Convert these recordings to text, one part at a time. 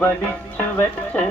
വലിച്ചു വെച്ച്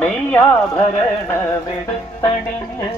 മെയ്യാഭരണമെടുത്തണിഞ്ഞ്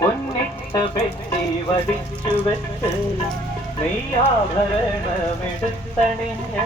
പൊന്നിട്ട പെട്ടി വലിച്ചു വെച്ച് മെയ്യാഭരണമെടുത്തണിഞ്ഞ്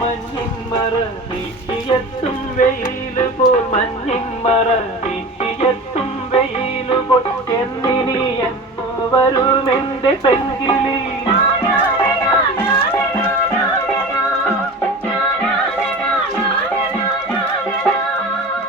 മഞ്ഞിൻ മറ വീട്ടിയെത്തും വെയില് പോൽ മഞ്ഞിൻ മറ വീട്ടിയെത്തും വെയില് പോൽ എന്നിനി എന്നു വരുമെന്റെ പെൺകിളി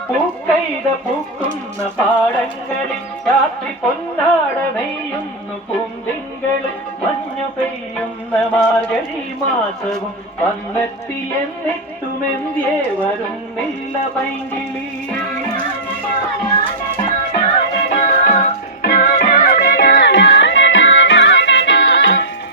പൂക്കൈത പൂക്കുന്ന പാടങ്ങളിൽ രാത്രി പൊന്നാട നെയ്യുന്നു പൂന്തിങ്കളിൽ മഞ്ഞു പെയ്യുന്ന മാർഗഴി മാസവും വന്നെത്തി എന്നിട്ടുമെന്ത്യേ വരുന്നില്ല പൈങ്കിളി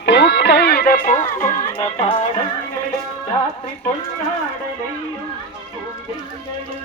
പൂക്കൈത പൂക്കുന്ന പാടങ്ങളിൽ രാത്രി പൊന്നാട നെയ്യുന്നു പൂന്തിങ്കളിൽ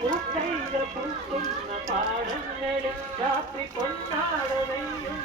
പൂക്കൈത പൂക്കുന്ന പാടങ്ങളിൽ രാത്രി പൊന്നാട നെയ്യും